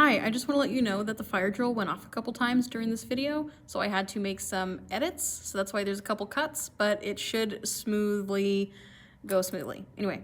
Hi, I just want to let you know that the fire drill went off a couple times during this video, so I had to make some edits, so that's why there's a couple cuts, but it should go smoothly. Anyway.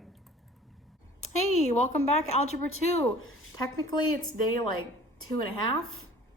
Hey, welcome back, Algebra 2. Technically, it's day like 2.5,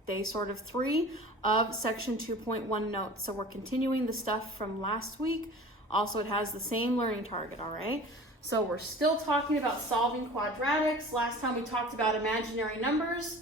day sort of 3 of section 2.1 notes. So we're continuing the stuff from last week. Also, it has the same learning target, all right? So we're still talking about solving quadratics. Last time we talked about imaginary numbers.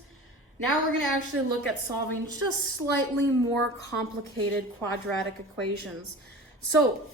Now we're going to actually look at solving just slightly more complicated quadratic equations. So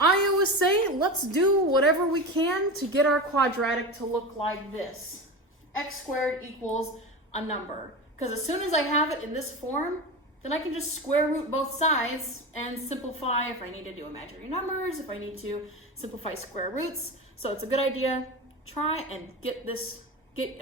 I always say, let's do whatever we can to get our quadratic to look like this. X squared equals a number. Because as soon as I have it in this form, then I can just square root both sides and simplify if I need to do imaginary numbers, if I need to simplify square roots. So it's a good idea. Try and get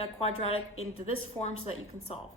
a quadratic into this form so that you can solve.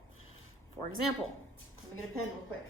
For example, let me get a pen real quick.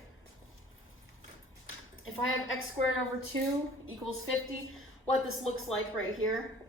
If I have x squared over 2 equals 50, what this looks like right here.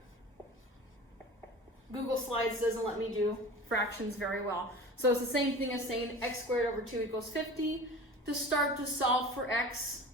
Google Slides doesn't let me do fractions very well. So it's the same thing as saying x squared over 2 equals 50. To start to solve for x,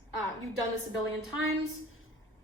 you've done this a billion times.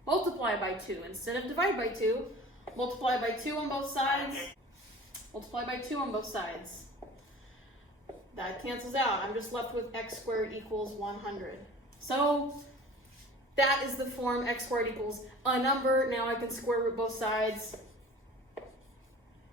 Multiply by 2 instead of divide by 2. Multiply by 2 on both sides. Multiply by 2 on both sides. That cancels out. I'm just left with x squared equals 100. So that is the form x squared equals a number. Now I can square root both sides.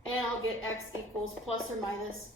And I'll get x equals plus or minus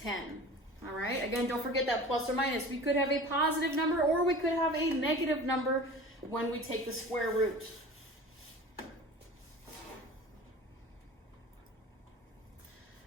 10. All right, again, don't forget that plus or minus. We could have a positive number or we could have a negative number when we take the square root.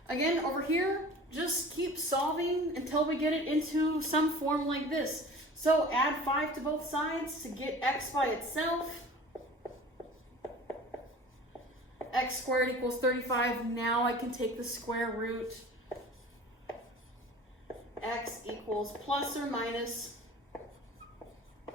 Again, over here, just keep solving until we get it into some form like this. So add 5 to both sides to get x by itself. X squared equals 35. Now I can take the square root. X equals plus or minus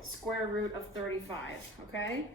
square root of 35, okay?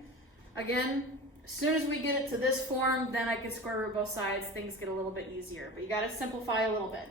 Again, as soon as we get it to this form, then I can square root both sides. Things get a little bit easier, but you got to simplify a little bit.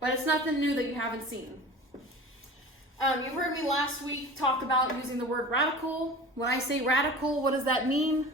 But it's nothing new that you haven't seen. You heard me last week talk about using the word radical. When I say radical, what does that mean?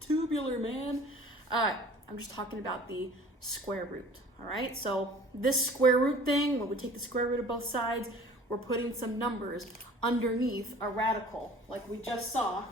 Tubular, man. I'm just talking about the square root, all right? So this square root thing, when we take the square root of both sides, we're putting some numbers underneath a radical, like we just saw.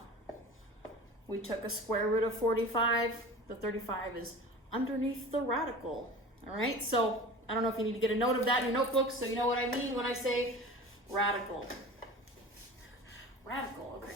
We took a square root of 45. The 35 is underneath the radical, all right? So I don't know if you need to get a note of that in your notebook so you know what I mean when I say radical. Radical, okay.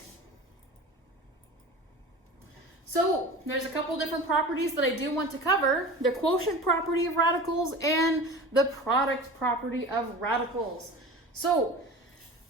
So there's a couple different properties that I do want to cover. The quotient property of radicals and the product property of radicals. So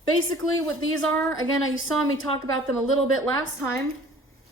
basically what these are, again, you saw me talk about them a little bit last time.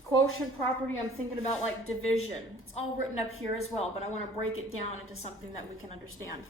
Quotient property, I'm thinking about like division. It's all written up here as well, but I want to break it down into something that we can understand.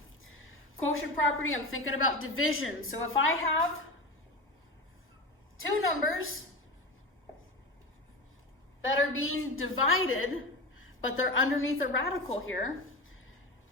Quotient property, I'm thinking about division. So if I have two numbers that are being divided, but they're underneath a radical here,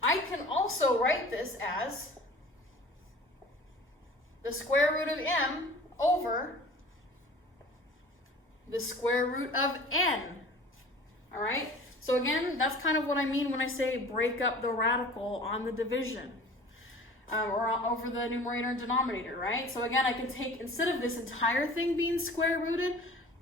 I can also write this as the square root of m over the square root of n. All right? So again, that's kind of what I mean when I say break up the radical on the division. Or over the numerator and denominator, right? So again, I can take, instead of this entire thing being square rooted,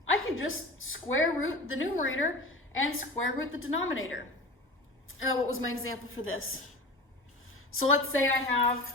I can just square root the numerator and square root the denominator. What was my example for this? So let's say I have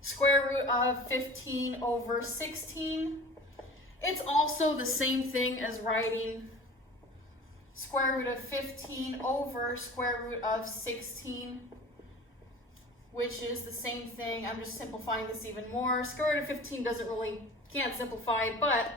square root of 15 over 16. It's also the same thing as writing square root of 15 over square root of 16, which is the same thing. I'm just simplifying this even more. Square root of 15 can't simplify it, but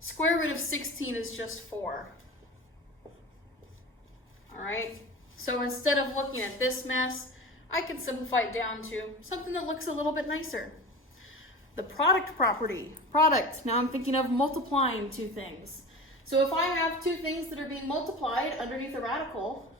square root of 16 is just 4. All right, so instead of looking at this mess, I can simplify it down to something that looks a little bit nicer. The product property, product, now I'm thinking of multiplying two things. So if I have two things that are being multiplied underneath a radical,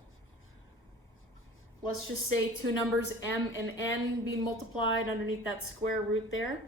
let's just say two numbers m and n being multiplied underneath that square root there,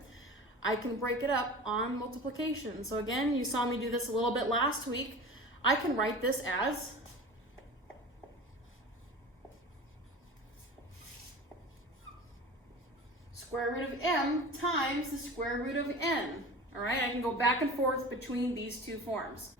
I can break it up on multiplication. So again, you saw me do this a little bit last week. I can write this as square root of m times the square root of n. All right, I can go back and forth between these two forms.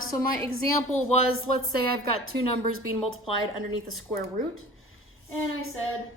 So my example was, let's say I've got two numbers being multiplied underneath a square root, and I said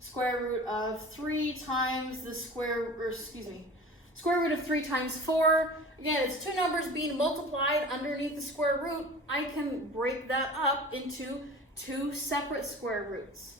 square root of 3 times the square root of 3 times 4. Again, it's two numbers being multiplied underneath the square root. I can break that up into two separate square roots.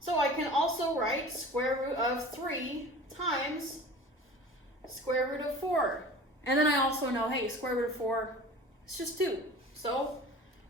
So I can also write square root of 3 times square root of 4. And then I also know, hey, square root of 4 is just 2. So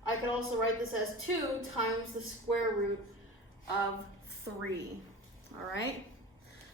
I could also write this as 2 times the square root of 3. All right?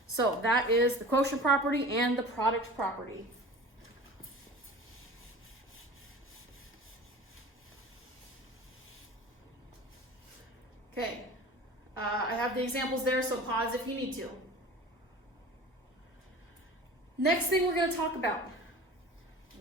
So that is the quotient property and the product property. Okay. I have the examples there, so pause if you need to. Next thing we're going to talk about.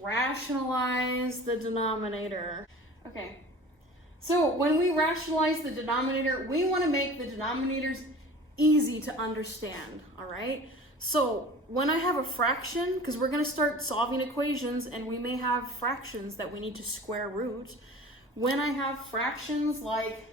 Rationalize the denominator. Okay, so when we rationalize the denominator, we want to make the denominators easy to understand, all right? So when I have a fraction, because we're going to start solving equations and we may have fractions that we need to square root. When I have fractions like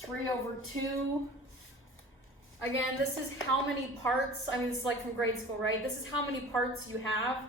3/2, again, this is how many parts, I mean, this is like from grade school, right? This is how many parts you have.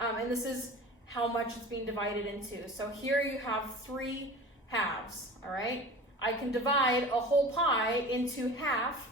And this is how much it's being divided into. So here you have 3 halves, all right? I can divide a whole pie into half,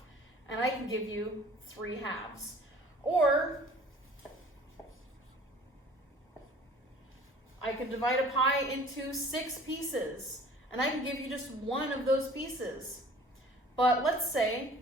and I can give you 3 halves. Or I can divide a pie into 6 pieces, and I can give you just one of those pieces. But let's say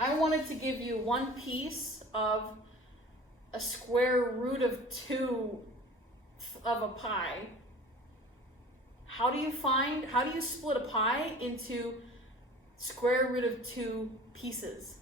I wanted to give you one piece of a square root of 2 of a pie. How do you split a pie into square root of 2 pieces?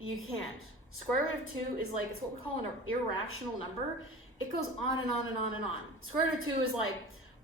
You can't. Square root of 2 is like, it's what we call an irrational number. It goes on and on and on and on. Square root of 2 is like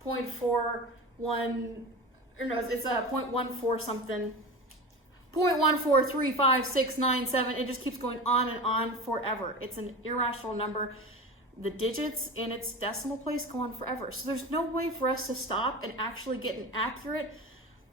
0.41, or no, it's a 0.14 something. 0.1435697, it just keeps going on and on forever. It's an irrational number. The digits in its decimal place go on forever. So there's no way for us to stop and actually get an accurate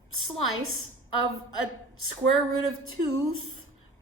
slice of a square root of 2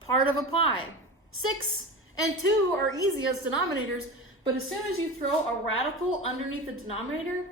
part of a pie. 6 and 2 are easy as denominators, but as soon as you throw a radical underneath the denominator,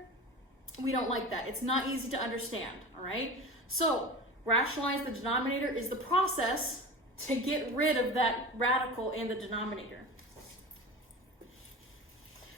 we don't like that. It's not easy to understand, all right? So rationalize the denominator is the process to get rid of that radical in the denominator.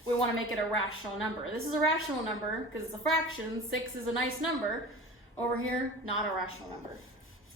We want to make it a rational number. This is a rational number because it's a fraction. 6 is a nice number. Over here, not a rational number.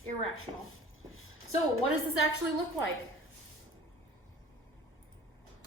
Irrational. So what does this actually look like?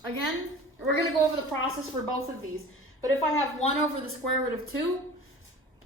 Again, we're going to go over the process for both of these. But if I have 1 over the square root of 2,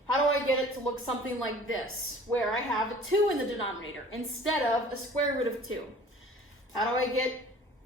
how do I get it to look something like this, where I have a 2 in the denominator instead of a square root of 2? How do I get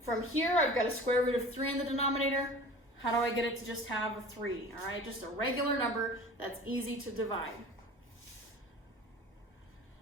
from here, I've got a square root of 3 in the denominator. How do I get it to just have a 3? All right, just a regular number that's easy to divide.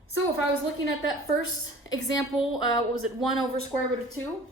So if I was looking at that first example, what was it, 1 over square root of 2?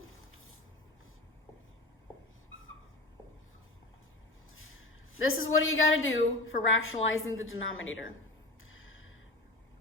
This is what you got to do for rationalizing the denominator.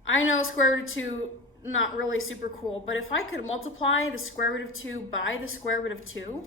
I know square root of 2, not really super cool, but if I could multiply the square root of 2 by the square root of 2,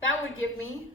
that would give me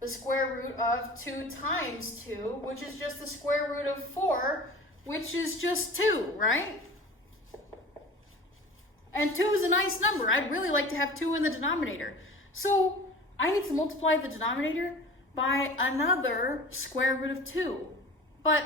the square root of 2 times 2, which is just the square root of 4, which is just 2, right? And 2 is a nice number. I'd really like to have 2 in the denominator. So I need to multiply the denominator by another square root of 2. But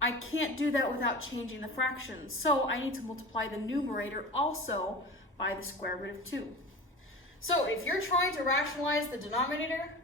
I can't do that without changing the fractions. So I need to multiply the numerator also by the square root of 2. So if you're trying to rationalize the denominator,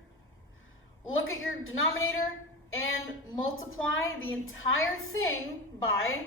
look at your denominator and multiply the entire thing by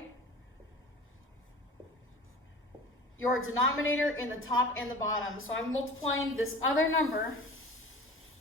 your denominator in the top and the bottom. So I'm multiplying this other number.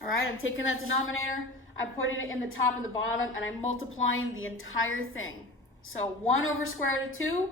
All right, I'm taking that denominator, I'm putting it in the top and the bottom, and I'm multiplying the entire thing. So 1 over square root of 2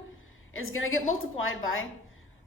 is going to get multiplied by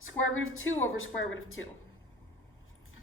square root of 2 over square root of 2.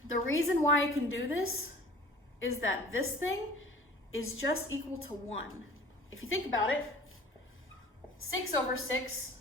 The reason why I can do this is that this thing is just equal to 1. If you think about it, 6 over 6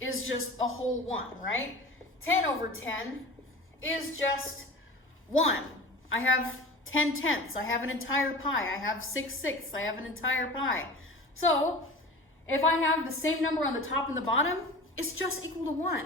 is just a whole 1, right? 10 over 10 is just 1. I have 10 tenths, I have an entire pi, I have 6 sixths, I have an entire pi. So if I have the same number on the top and the bottom, it's just equal to 1.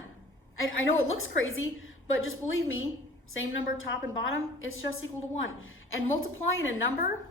I know it looks crazy, but just believe me, same number top and bottom, it's just equal to 1. And multiplying a number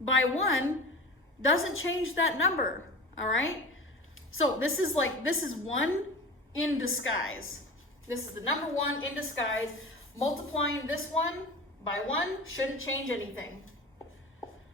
by 1 doesn't change that number, all right? So this is 1 in disguise. This is the number 1 in disguise. Multiplying this one by 1 shouldn't change anything.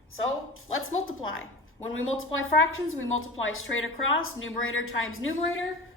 So let's multiply. When we multiply fractions, we multiply straight across, numerator times numerator,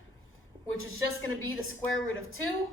which is just going to be the square root of 2.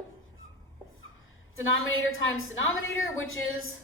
Denominator times denominator, which is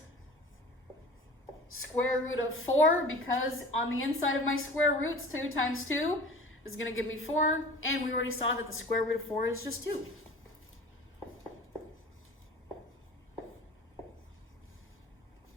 square root of 4, because on the inside of my square roots, 2 times 2 is going to give me 4, and we already saw that the square root of 4 is just 2.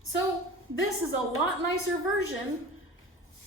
So this is a lot nicer version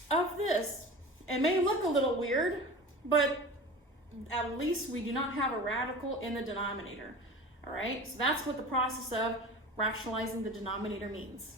of this. It may look a little weird, but at least we do not have a radical in the denominator. All right, so that's what the process of rationalizing the denominator means.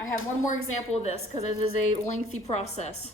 I have one more example of this because it is a lengthy process.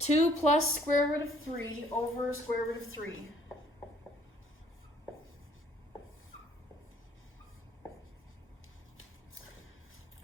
2 plus square root of 3 over square root of 3.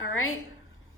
All right,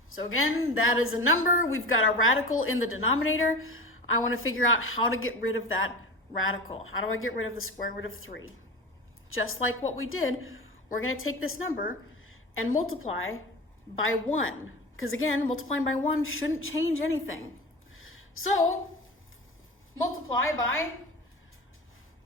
so again, that is a number. We've got a radical in the denominator. I want to figure out how to get rid of that radical. How do I get rid of the square root of 3? Just like what we did, we're going to take this number and multiply by 1. Because again, multiplying by 1 shouldn't change anything. So, multiply by,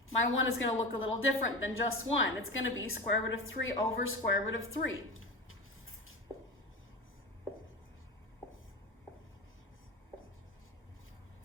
my 1 is going to look a little different than just 1. It's going to be square root of 3 over square root of 3.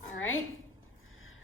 All right.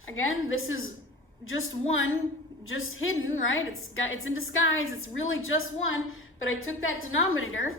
Again, this is just 1, just hidden, right? It's in disguise. It's really just 1, but I took that denominator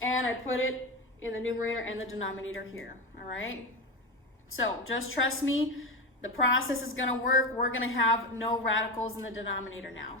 and I put it in the numerator and the denominator here, all right? So just trust me, the process is gonna work. We're gonna have no radicals in the denominator now.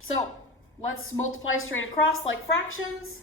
So let's multiply straight across like fractions.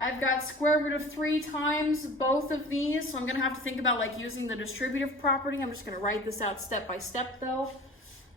I've got square root of 3 times both of these, so I'm gonna have to think about like using the distributive property. I'm just gonna write this out step by step though.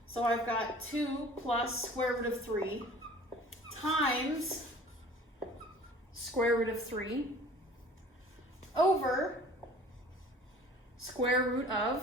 So I've got 2 plus square root of 3 times square root of 3 over square root of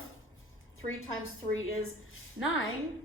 3 times 3 is 9.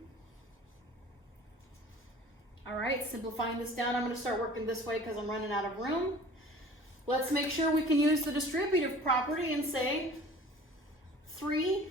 All right, simplifying this down, I'm going to start working this way because I'm running out of room. Let's make sure we can use the distributive property and say 3,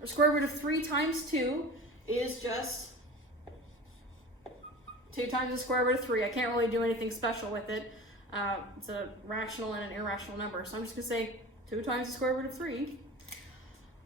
or square root of 3 times 2 is just 2 times the square root of 3. I can't really do anything special with it. It's a rational and an irrational number. So I'm just going to say 2 times the square root of 3.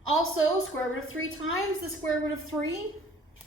Also, square root of 3 times the square root of 3.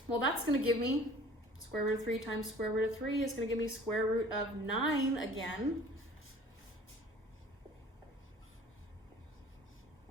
Well, that's going to give me square root of 3 times square root of 3 is going to give me square root of 9 again.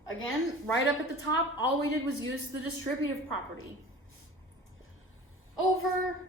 Again, right up at the top, all we did was use the distributive property. Over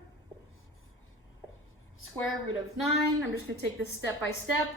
square root of 9. I'm just going to take this step by step.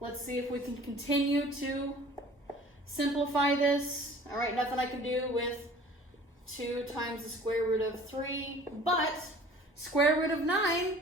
Let's see if we can continue to simplify this. All right, nothing I can do with 2 times the square root of 3, but square root of 9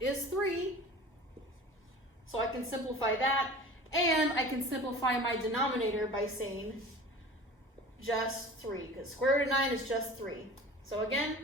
is 3. So I can simplify that, and I can simplify my denominator by saying just 3, because square root of 9 is just 3. So again,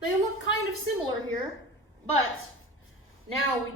they look kind of similar here, but now we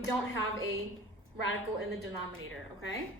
don't have a radical in the denominator, okay?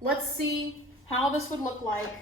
Let's see how this would look like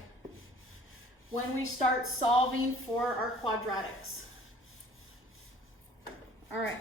when we start solving for our quadratics. All right.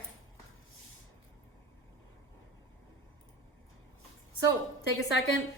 So take a second,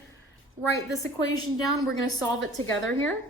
write this equation down. We're going to solve it together here.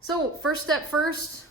So first step first,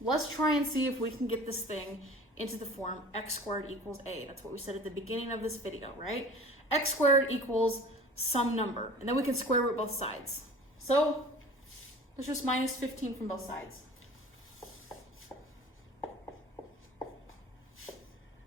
let's try and see if we can get this thing into the form x squared equals a. That's what we said at the beginning of this video, right? X squared equals some number, and then we can square root both sides. So let's just minus 15 from both sides.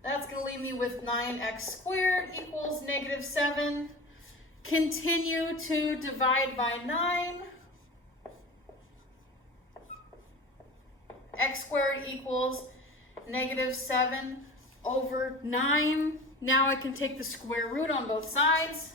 That's going to leave me with 9x squared equals negative 7. Continue to divide by 9. X squared equals negative 7 over 9. Now I can take the square root on both sides.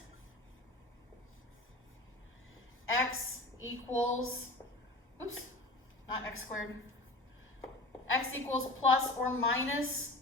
X equals, oops, not x squared. X equals plus or minus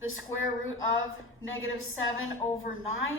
the square root of negative 7 over 9.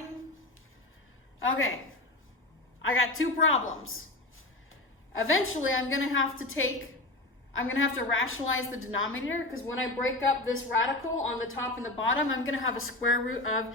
Okay, I got two problems. Eventually I'm going to have to rationalize the denominator, because when I break up this radical on the top and the bottom, I'm going to have a square root of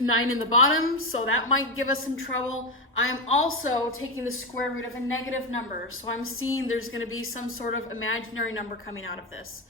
9 in the bottom, so that might give us some trouble. I'm also taking the square root of a negative number, so I'm seeing there's going to be some sort of imaginary number coming out of this.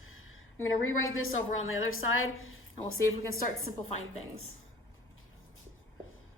I'm going to rewrite this over on the other side, and we'll see if we can start simplifying things.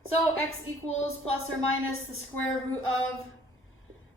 So x equals plus or minus the square root of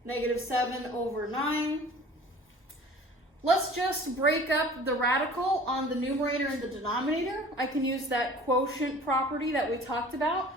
negative 7 over 9. Let's just break up the radical on the numerator and the denominator. I can use that quotient property that we talked about.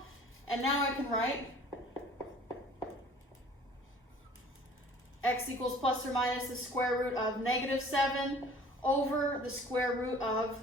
And now I can write x equals plus or minus the square root of negative 7 over the square root of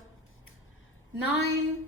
9.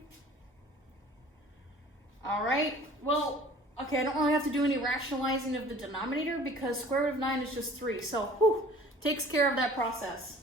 All right, well, okay, I don't really have to do any rationalizing of the denominator because square root of 9 is just 3. So, takes care of that process.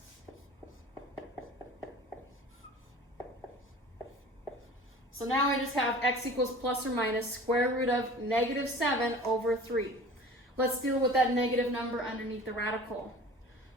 So now I just have x equals plus or minus square root of negative 7 over 3. Let's deal with that negative number underneath the radical.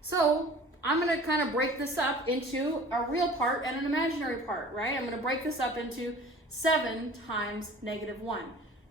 So I'm going to kind of break this up into a real part and an imaginary part, right? I'm going to break this up into 7 times negative 1.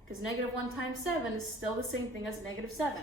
Because negative 1 times 7 is still the same thing as negative 7.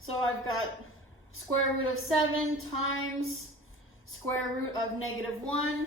So I've got square root of 7 times square root of negative 1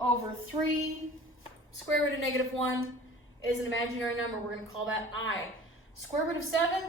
over 3. Square root of negative 1 is an imaginary number. We're going to call that I. Square root of 7,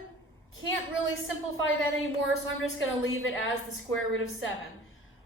can't really simplify that anymore, so I'm just going to leave it as the square root of 7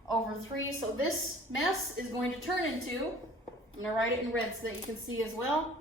over 3. So this mess is going to turn into, I'm going to write it in red so that you can see as well,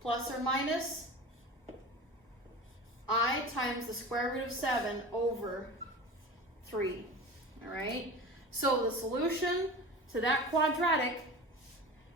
plus or minus I times the square root of 7 over 3. All right, so the solution to that quadratic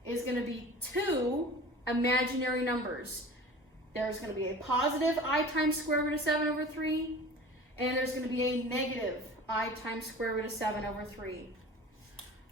is going to be 2 imaginary numbers. There's going to be a positive I times square root of 7 over 3, and there's going to be a negative I times square root of 7 over 3.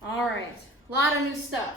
All right, a lot of new stuff.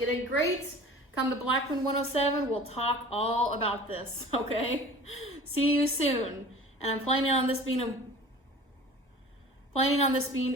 You did great. Come to Blackman 107, we'll talk all about this, okay? See you soon. And I'm planning on this being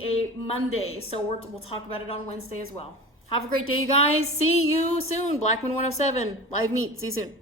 a Monday, so we'll talk about it on Wednesday as well. Have a great day, you guys. See you soon. Blackman 107, live meet. See you soon.